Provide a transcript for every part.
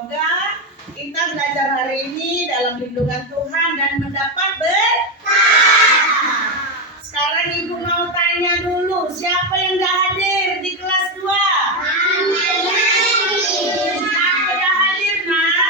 Semoga kita belajar hari ini dalam lindungan Tuhan dan mendapat berkah. Sekarang Ibu mau tanya dulu, siapa yang dah hadir di kelas 2? Siapa dah hadir, Nak?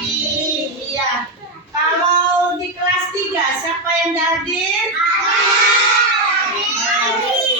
Iya. Kalau di kelas 3, siapa yang dah hadir?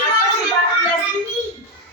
Apa sebab kelas?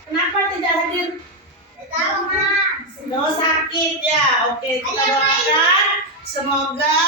Kenapa tidak hadir? Sakit ya. Oke, kita doakan semoga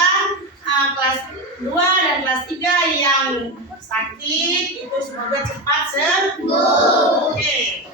kelas 2 dan kelas 3 yang sakit itu semoga cepat sembuh. Oke.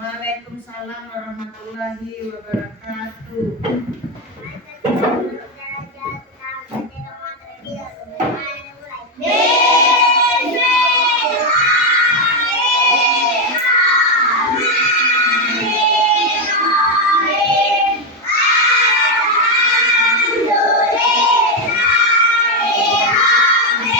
Waalaikumsalam warahmatullahi wabarakatuh.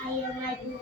Ayo maju,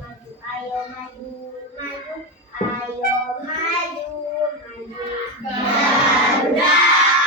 maju, ayo maju, maju, ayo maju, maju. Garuda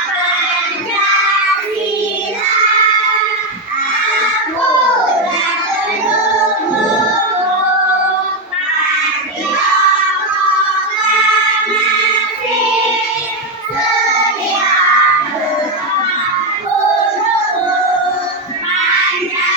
Pancasila, aku tertunggu, Pancasila masih sedia bersamaku, Pancasila.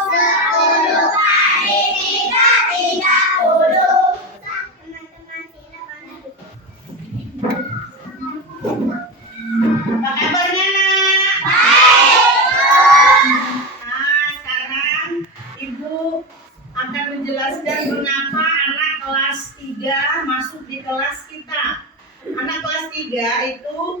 3 itu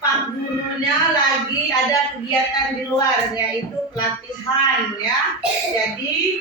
Pak gurunya lagi ada kegiatan di luar, yaitu pelatihan ya. Jadi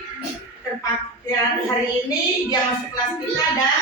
terpaksa hari ini dia masuk kelas kita dan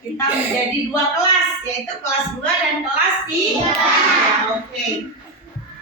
kita menjadi 2 kelas, yaitu kelas 2 dan kelas 3. Oke.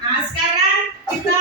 Nah sekarang kita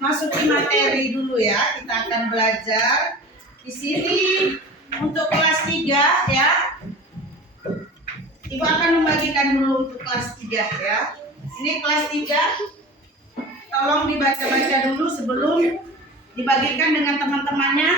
masuki materi dulu ya. Kita akan belajar di sini untuk kelas 3 ya. Ibu akan membagikan dulu untuk kelas 3 ya. Ini kelas 3. Tolong dibaca-baca dulu sebelum dibagikan dengan teman-temannya.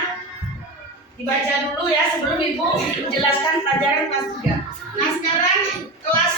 Dibaca dulu ya sebelum Ibu menjelaskan pelajaran kelas 3. Nah sekarang kelas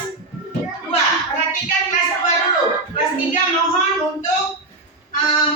2. Perhatikan kelas 2 dulu. Kelas 3 mohon untuk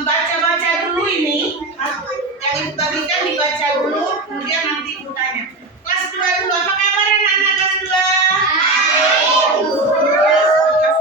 baca-baca dulu ini. Yang Ibu bagikan dibaca dulu, kemudian nanti Ibu tanya. Kelas 2 dulu, apa kabar anak-anak kelas 2?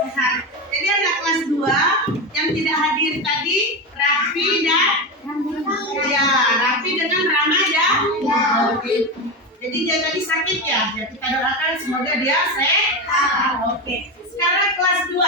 Sehat. Jadi anak kelas 2 yang tidak hadir tadi, Raffi dan ya, Raffi dengan Rama ya. Oke. Jadi dia tadi sakit ya. Ya kita doakan semoga dia sehat. Oke. Sekarang kelas 2.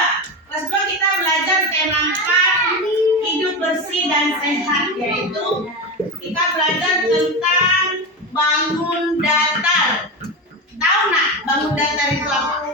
Kelas 2 kita belajar tema 4 hidup bersih dan sehat, yaitu kita belajar tentang bangun datar. Tahu nak bangun datar itu apa?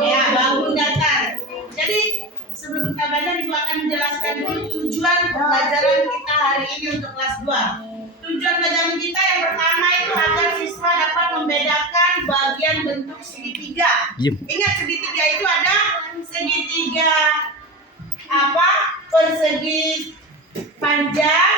Ya, bangun datar. Jadi sebelum kita belajar, Ibu akan menjelaskan dulu tujuan pembelajaran kita hari ini untuk kelas 2. Tujuan pelajaran kita yang pertama itu agar siswa dapat membedakan bagian bentuk segitiga. Ingat segitiga itu ada segitiga apa? Persegi panjang,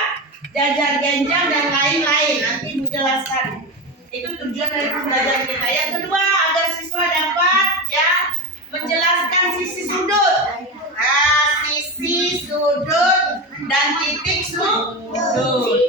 jajar genjang dan lain-lain. Nanti Ibu jelaskan. Itu tujuan dari pembelajaran kita. Yang kedua, agar siswa dapat ya menjelaskan sisi sudut. Sisi sudut dan titik sudut.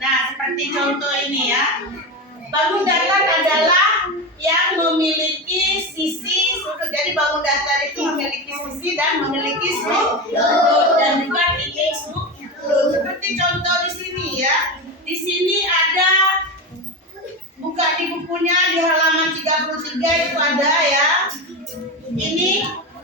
Nah, seperti contoh ini ya. Bangun datar adalah yang memiliki sisi sudut. Jadi bangun datar itu memiliki sisi dan memiliki sudut dan juga titik sudut. Seperti contoh di sini ya. Di sini ada, buka di bukunya di halaman 33 itu ada ya.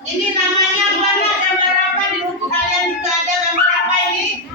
Ini namanya mana, gambar apa di buku kalian juga ada gambar apa ini?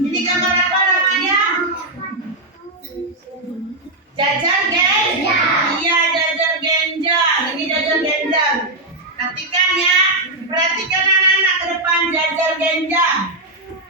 Ini gambar apa namanya? Jajar genjang. Iya, jajar genjang. Ini jajar genjang. Perhatikan ya. Perhatikan anak-anak ke depan jajar genjang.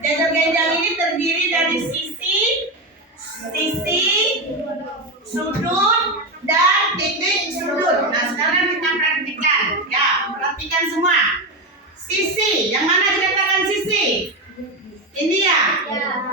Jajar genjang ini terdiri dari sisi, sudut, dan titik sudut. Nah sekarang kita praktikan. Ya, perhatikan semua. Sisi, yang mana dikatakan sisi? Ini ya?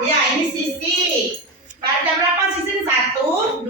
Ya, ini sisi. Pada berapa sisi? 1, 2,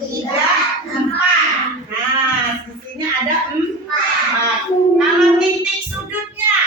3, 4. Nah, sisinya ada 4. Kalau titik sudutnya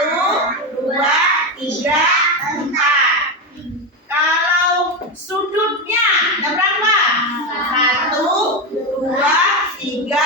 1, 2, 3, 4. Kalau sudutnya ada berapa? 1, 2, 3,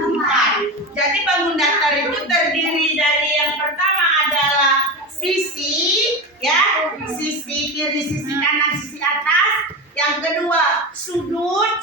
4. Jadi bangun datar itu terdiri dari yang pertama adalah sisi, ya, sisi kiri, sisi kanan, sisi atas. Yang kedua sudut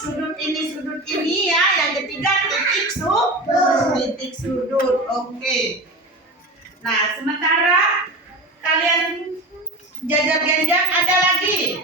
ini ya. Yang ketiga titik sudut. Oke. Nah sementara kalian jajar genjang ada lagi.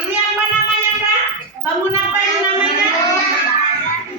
Ini apa namanya Kak? Bangun apa ini namanya?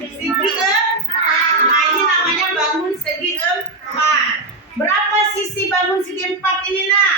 Segi empat. Nah ini namanya bangun segi empat. Berapa sisi bangun segi empat ini nak?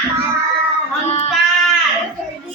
4.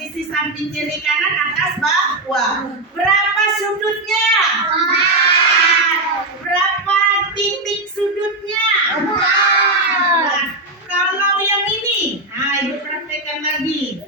Sisi samping kiri kanan atas bawah. Berapa sudutnya? 4. Berapa titik sudutnya? 4. Nah, kalau yang ini, nah Ibu praktekkan lagi.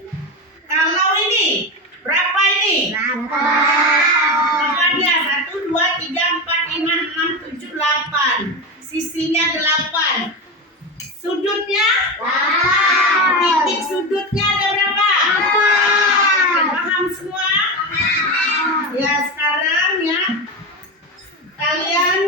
Kalau ini, berapa ini? 8. Berapa dia? 1, 2, 3, 4, 5, 6, 7, 8. Sisinya 8. Sudutnya? 8. Titik sudutnya ada berapa? 8. Paham semua? Ya sekarang ya, kalian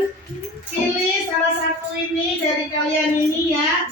pilih salah satu ini dari kalian ini ya.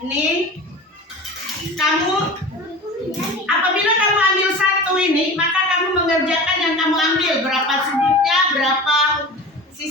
Ini kamu, apabila kamu ambil satu ini, maka kamu mengerjakan yang kamu ambil. Berapa sudutnya, berapa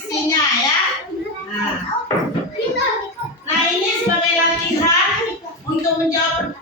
sisinya ya. Nah ini sebagai latihan untuk menjawab.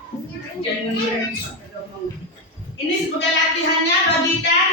Ini sebagai latihannya, bagikan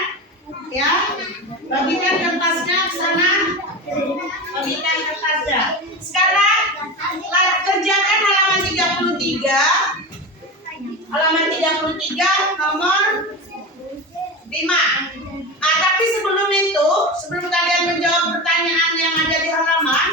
ya, bagikan kertasnya ke sana, bagikan kertasnya. Sekarang kerjakan halaman 33, halaman 33 nomor 5. Tapi sebelum itu, sebelum kalian menjawab pertanyaan yang ada di halaman,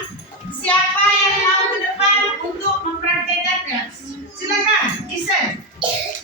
siapa yang mau ke depan untuk mempraktekannya? Silakan, Jason.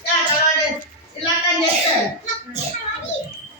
Ya, kalau ada, silakan Jason.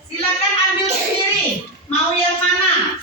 Silakan ambil sendiri. Mau yang mana?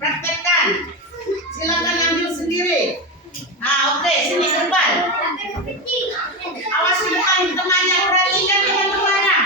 Praktekkan. Silakan ambil sendiri. Oke, sini ke depan. Awas di depan temannya, perhatikan teman-temannya.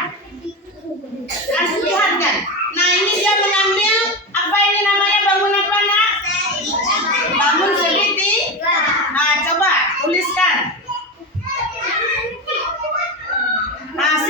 Langsung lihat kan. Nah ini dia mengambil apa ini namanya, bangun apa nak? Bangun segitiga. Coba tuliskan.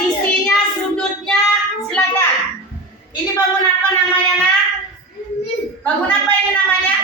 Sisinya, sudutnya, silakan. Ini bangun apa namanya nak? Bangun apa ini namanya?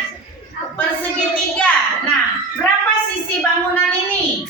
Persegi 3. Nah, berapa sisi bangunan ini?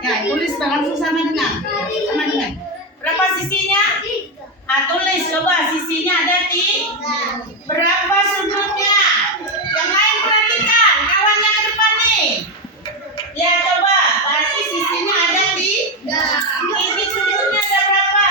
Ya, tulis langsung sama dengan. Berapa sisinya? Tulis coba, sisinya ada 3. Berapa sudutnya? Yang lain perhatikan, kawannya ke depan nih. Ya coba, berarti sisinya ada 3. Ini sudutnya ada berapa?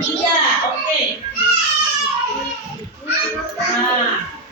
3. Oke.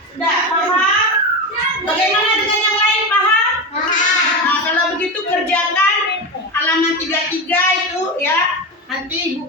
Sudah paham? Bagaimana dengan yang lain, paham? Kalau begitu kerjakan halaman 33 itu ya. Nanti Ibu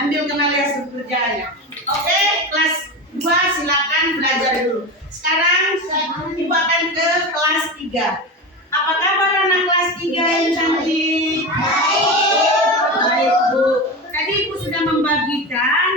ambil kembali hasil kerjaannya. Oke, kelas 2 silakan belajar dulu. Sekarang Ibu akan ke kelas 3. Apa kabar anak kelas 3 yang cantik? Baik, Bu. Tadi Ibu sudah membagikan.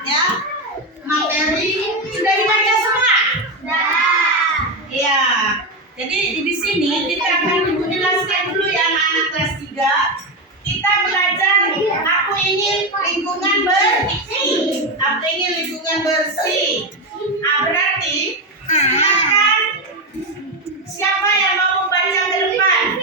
Ya materi, sudah dibaca semua? Iya. Jadi di sini kita akan Ibu jelaskan dulu ya anak-anak kelas 3. Kita belajar, aku ingin lingkungan bersih. Aku ingin lingkungan bersih. Berarti silakan, siapa yang mau membaca ke depan?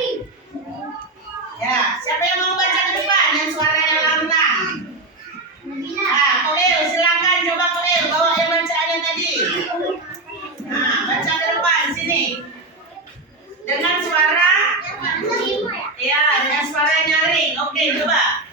Ya, siapa yang mau baca ke depan yang suaranya lantang? Koel, silakan coba Koel bawa yang bacaannya tadi. Baca ke depan sini. Dengan suara, ya, dengan suara nyaring. Oke, coba.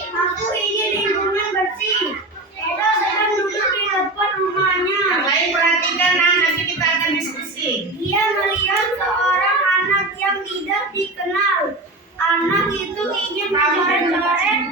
Aku ingin lingkungan bersih. Edo sedang duduk di depan rumahnya. Yang lain perhatikan, nanti kita akan diskusi. Dia melihat seorang anak yang tidak dikenal. Anak itu ingin mencoret-coret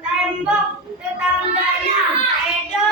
tembok tetangganya. Edo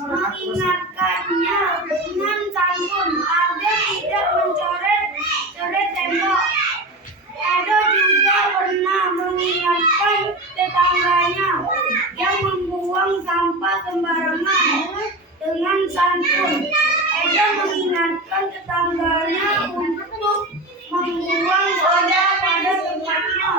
mengingatkannya dengan santun agar tidak mencoret-coret tembok. Edo juga pernah mengingatkan tetangganya yang membuang sampah sembarangan dengan santun. Edo mengingatkan tetangganya untuk membuang sampah pada tempatnya.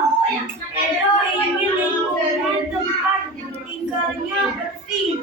Edo ingin lingkungan tempat tinggalnya bersih.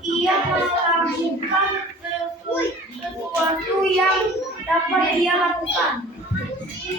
Ia melakukan sesuatu yang dapat dia lakukan.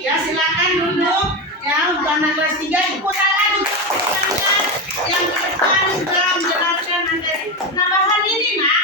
Ya, silakan duduk. Ya, untuk anak kelas 3 tepuk tangan yang ke depan sudah menjelaskan materi. Nah, bahan ini nak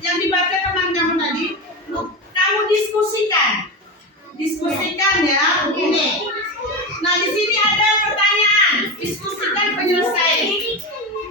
yang dibaca teman kamu tadi, kamu diskusikan ya, begini. Nah, di sini ada pertanyaan, diskusikan penyelesaian.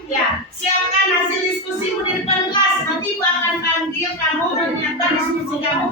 Ya, siapkan hasil diskusimu di depan kelas. Nanti Ibu akan panggil kamu dan menyiapkan diskusi kamu.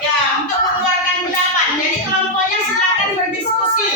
Ya, untuk mengeluarkan pendapat. Jadi kelompoknya silakan berdiskusi.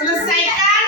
Selesaikan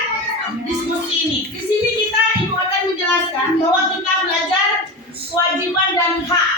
diskusi ini. Di sini Ibu akan menjelaskan bahwa kita belajar kewajiban dan hak.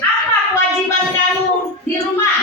Apa kewajiban kamu di rumah?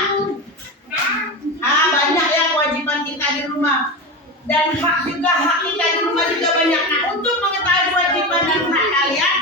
Banyak ya kewajiban kita di rumah. Dan hak kita di rumah juga banyak. Nah, untuk mengetahui kewajiban dan hak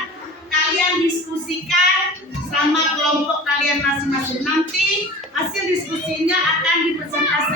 kalian diskusikan sama kelompok kalian masing-masing. Nanti hasil diskusinya akan dipresentasikan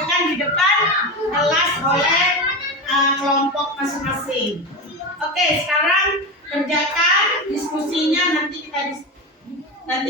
Oke, sekarang kerjakan diskusinya, nanti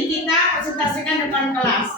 kita presentasikan depan kelas.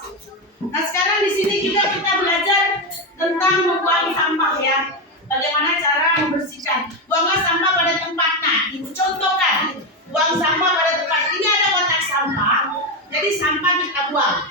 Nah, sekarang di sini juga kita belajar tentang membuang sampah ya. Bagaimana cara membersihkan. Buanglah sampah pada tempatnya. Contohkan, buang sampah pada tempat. Ini ada kotak sampah. Jadi sampah kita buang.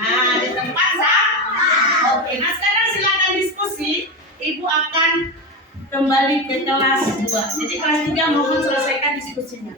Nah, di tempat sampah. Oke, nah sekarang silakan diskusi. Ibu akan kembali ke kelas 2. Jadi kelas 3 mohon selesaikan diskusinya.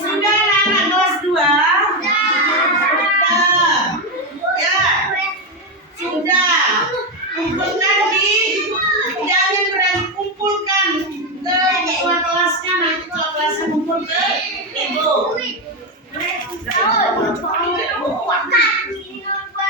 Sudah anak-anak kelas 2? Sudah. Ya. Sudah. Kumpulkan jangan berani kumpulkan ke ketua kelasnya, nanti ketua kelasnya kumpul ke ibu.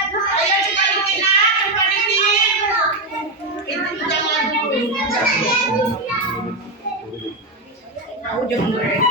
Ayo kita bikin coba bikin. Itu juga lagi. Tahu jangan berani.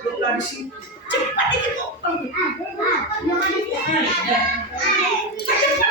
Belum di sini. Cepat itu. Cepat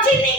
sini.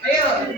Ayo.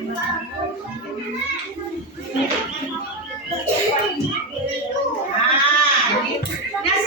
Nah,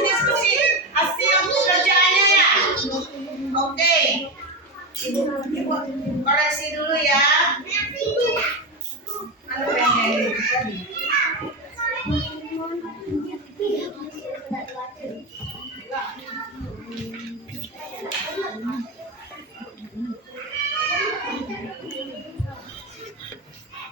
diskusi hasil pekerjaannya ya. Oke. Ibu koreksi dulu ya.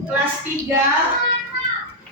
Kelas 3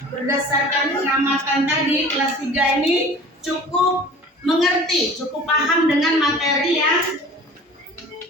berdasarkan pengamatan tadi, kelas 3 ini cukup mengerti, cukup paham dengan materi yang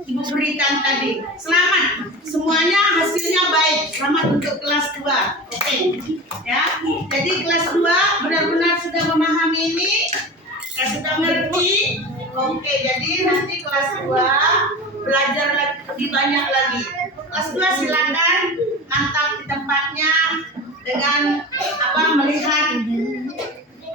Ibu berikan tadi. Selamat, semuanya hasilnya baik. Selamat untuk kelas 2. Oke. Ya. Jadi kelas 2 benar-benar sudah memahami ini, sudah mengerti. Oke, jadi nanti kelas 2 belajar lebih banyak lagi. Kelas 2 silakan mantap di tempatnya dengan melihat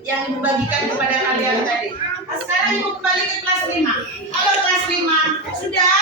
yang Ibu bagikan kepada kalian tadi. Nah, sekarang Ibu kembali ke kelas 5. Halo kelas 5, sudah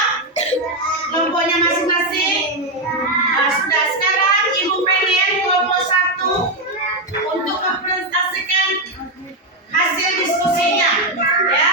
kelompoknya masing-masing? Nah, sudah. Sekarang Ibu pengen kelompok 1 untuk mempresentasikan hasil diskusinya, ya.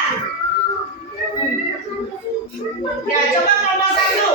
Ya, coba kelompok 1.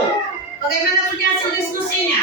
Bagaimana punya hasil diskusinya?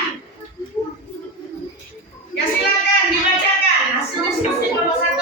Ya, silakan dibacakan hasil diskusi kelompok 1.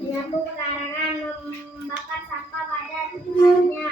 Menyapu pekarangan, membakar sampah pada tempatnya,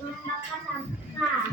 membakar sampah.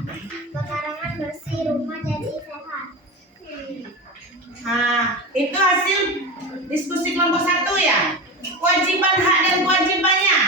Pekarangan bersih, rumah jadi sehat. Nah, itu hasil diskusi kelompok 1 ya. Kewajiban, hak dan kewajibannya.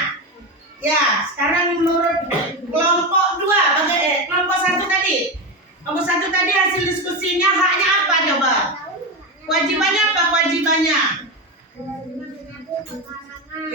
Ya, sekarang menurut kelompok 2, kelompok 1 tadi. Kelompok 1 tadi hasil diskusinya haknya apa coba? Kewajibannya apa kewajibannya?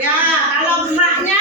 Ya, kalau haknya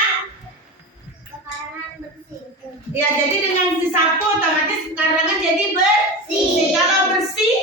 ya jadi dengan disapu otomatis pekarangan jadi bersih. Kalau bersih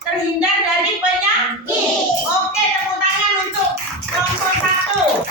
terhindar dari penyakit. Oke, tepuk tangan untuk kelompok 1.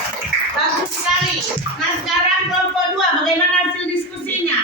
Bagus sekali. Nah, sekarang kelompok 2 bagaimana hasil diskusinya?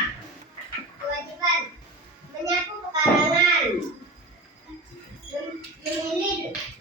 Kewajiban menyapu pekarangan,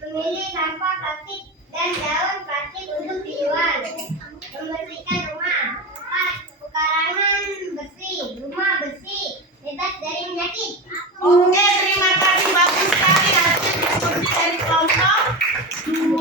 memilih sampah plastik dan daun plastik untuk dijual, membersihkan rumah. Pekarangan bersih, rumah bersih, bebas dari penyakit. Oke, terima kasih, bagus sekali hasil diskusi dari kelompok 2.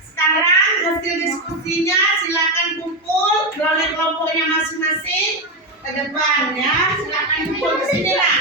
Sekarang hasil diskusinya silakan kumpul melalui kelompoknya masing-masing ke depan ya. Silakan kumpul ke sini lah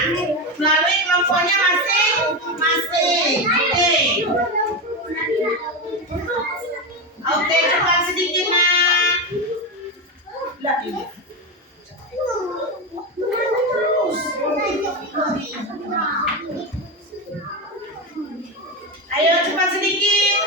melalui kelompoknya masing-masing. Oke, cepat sedikit nak. Lah ini. Ayo cepat sedikit.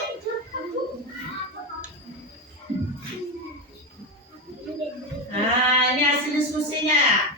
Nah, ini hasil diskusinya.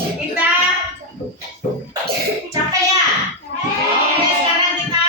Kita capek ya? Oke, sekarang kita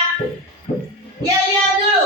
yel-yel dulu.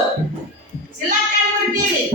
Silakan berdiri.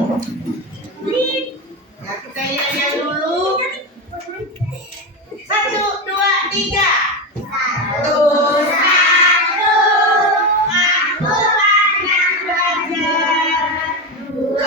Ya, kita yel-yel dulu. 1, 2, 3. Satu, aku anak belajar. 2,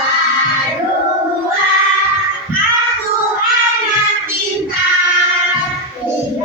aku anak pintar. 3,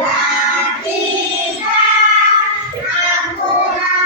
aku anak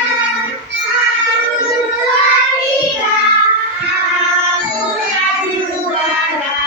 pintar. 1, 2, 3, aku jadi juara.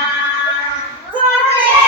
Hore!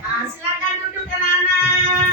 Nah, silakan duduk anak-anak.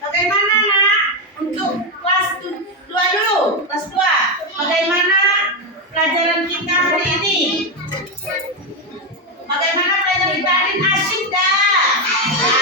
Bagaimana nak untuk kelas 2 dulu? Kelas 2. Bagaimana pelajaran kita hari ini? Bagaimana pelajaran kita hari ini? Asyik dah.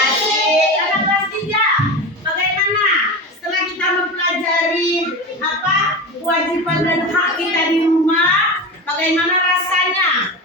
Asyik. Anak kelas 3. Bagaimana setelah kita mempelajari apa kewajiban dan hak kita di rumah? Bagaimana rasanya?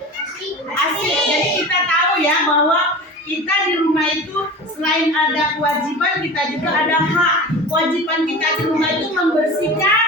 Asik. Jadi kita tahu ya bahwa kita di rumah itu selain ada kewajiban, kita juga ada hak. Kewajiban kita di rumah itu membersihkan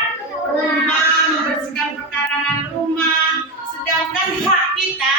rumah, membersihkan perkarangan rumah. Sedangkan hak kita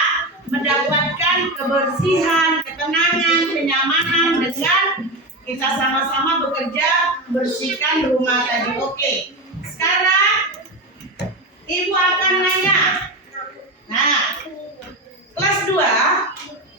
mendapatkan kebersihan, ketenangan, kenyamanan dengan kita sama-sama bekerja membersihkan rumah tadi. Oke. Sekarang Ibu akan nanya. Nah, kelas 2,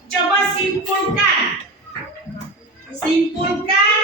coba simpulkan. Simpulkan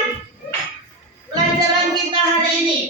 pelajaran kita hari ini.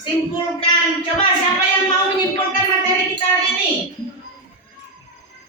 Simpulkan. Coba siapa yang mau menyimpulkan materi kita hari ini?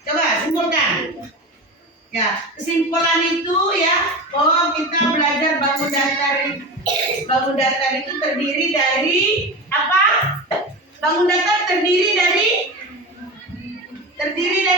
Coba simpulkan. Ya, kesimpulan itu ya, bahwa kita belajar bangun datar. Bangun datar itu terdiri dari apa? Bangun datar terdiri dari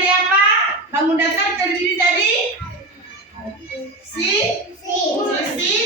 apa? Bangun datar terdiri dari sisi,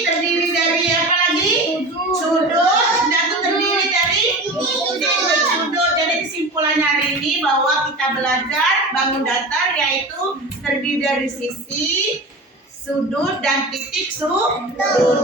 terdiri dari apa lagi? Sudut, itu terdiri dari sudut. Jadi kesimpulannya hari ini bahwa kita belajar bangun datar yaitu terdiri dari sisi, sudut dan titik sudut.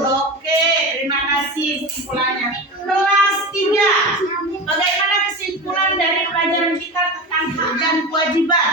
Oke, terima kasih kesimpulannya. Kelas 3. Bagaimana kesimpulan dari pelajaran kita tentang hak dan kewajiban?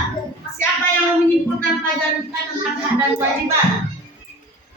Siapa yang mau menyimpulkan pelajaran kita tentang hak dan kewajiban?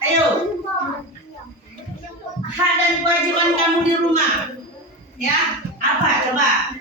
Ayo. Hak dan kewajiban kamu di rumah. Ya, apa coba?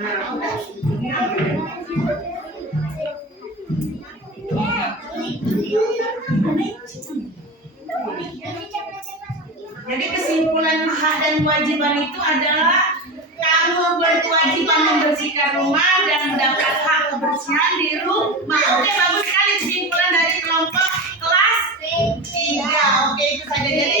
Jadi kesimpulan hak dan kewajiban itu adalah kamu berkewajiban membersihkan rumah dan mendapat hak kebersihan di rumah. Oke, bagus sekali kesimpulan dari kelompok kelas 3. Oke, itu saja. Jadi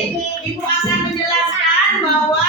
Ibu akan menjelaskan bahwa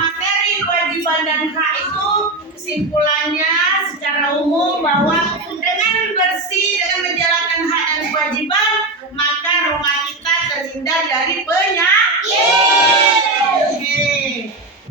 materi kewajiban dan hak itu kesimpulannya secara umum bahwa dengan bersih, dengan menjalankan hak dan kewajiban, maka rumah kita terhindar dari penyakit. Oke,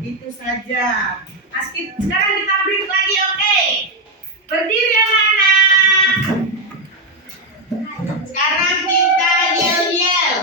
itu saja. Sekarang kita break lagi, oke? Berdiri anak-anak. Sekarang kita yel-yel.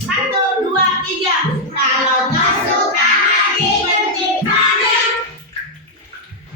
1, 2, 3. Kalau kau suka hati penciptanya,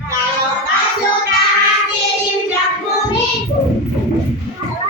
kalau kau suka hati injak bumi,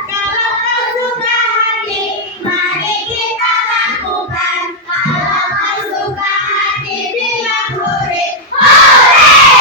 kalau kau suka hati, mari kita lakukan. Kalau kau suka hati, bilang hore. Hore!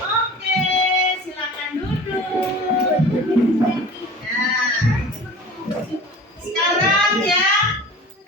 Oke, silakan duduk. Nah, sekarang ya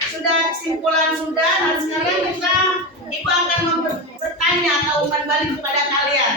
sudah kesimpulan sudah. Dan sekarang Ibu akan bertanya atau umpan balik kepada kalian.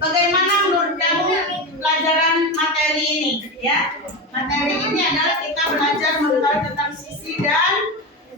Bagaimana menurut kamu pelajaran materi ini? Ya, materi ini adalah kita belajar mengetahui tentang sisi dan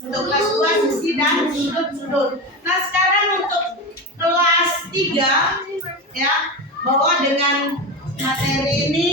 untuk kelas 2 sisi dan sudut-sudut. Nah, sekarang untuk 3 ya, bahwa dengan materi ini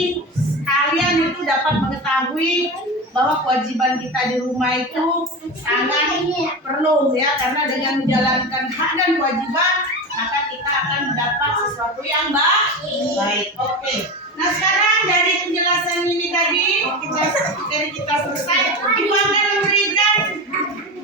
kalian itu dapat mengetahui bahwa kewajiban kita di rumah itu sangat perlu ya, karena dengan menjalankan hak dan kewajiban maka kita akan mendapat sesuatu yang baik. Oke. Nah sekarang dari penjelasan ini tadi kita selesai, Ibu akan memberikan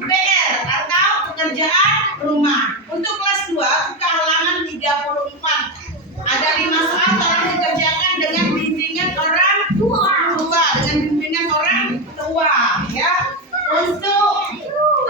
PR atau pekerjaan rumah. Untuk kelas 2 buka halaman 34. Ada 5 soal tolong dikerjakan dengan bimbingan orang tua, dengan bimbingan orang tua ya. Untuk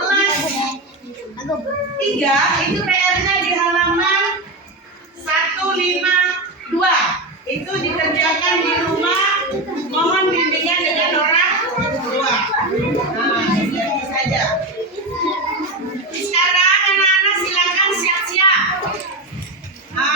kelas 3 itu PR-nya di halaman 152. Itu dikerjakan di rumah, mohon bimbingan dengan orang tua. Nah, itu saja. Sekarang anak-anak silakan siap-siap.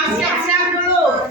Siap-siap dulu.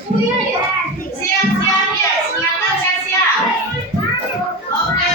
Siap-siap ya, silakan siap-siap. Oke,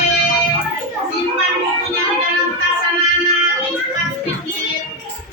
simpan bukunya di dalam tas anak-anak, cepat sedikit.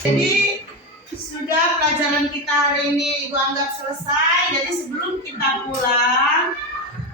Jadi sudah pelajaran kita hari ini Ibu anggap selesai. Jadi sebelum kita pulang,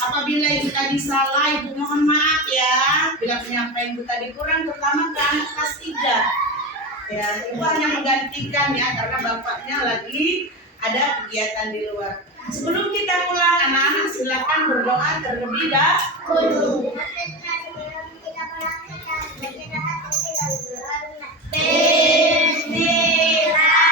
apabila Ibu tadi salah, Ibu mohon maaf ya. Bila penyampaian Ibu tadi kurang, terutama ke anak kelas 3. Ya, Ibu hanya menggantikan ya, karena bapaknya lagi ada kegiatan di luar. Sebelum kita pulang, anak-anak silakan berdoa terlebih dahulu.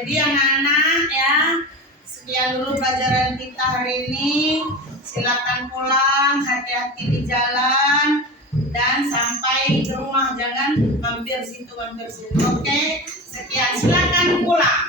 Jadi anak-anak ya, sekian dulu pelajaran kita hari ini. Silakan pulang, hati-hati di jalan, dan sampai ke rumah jangan mampir situ mampir sini. Oke, sekian, silakan pulang.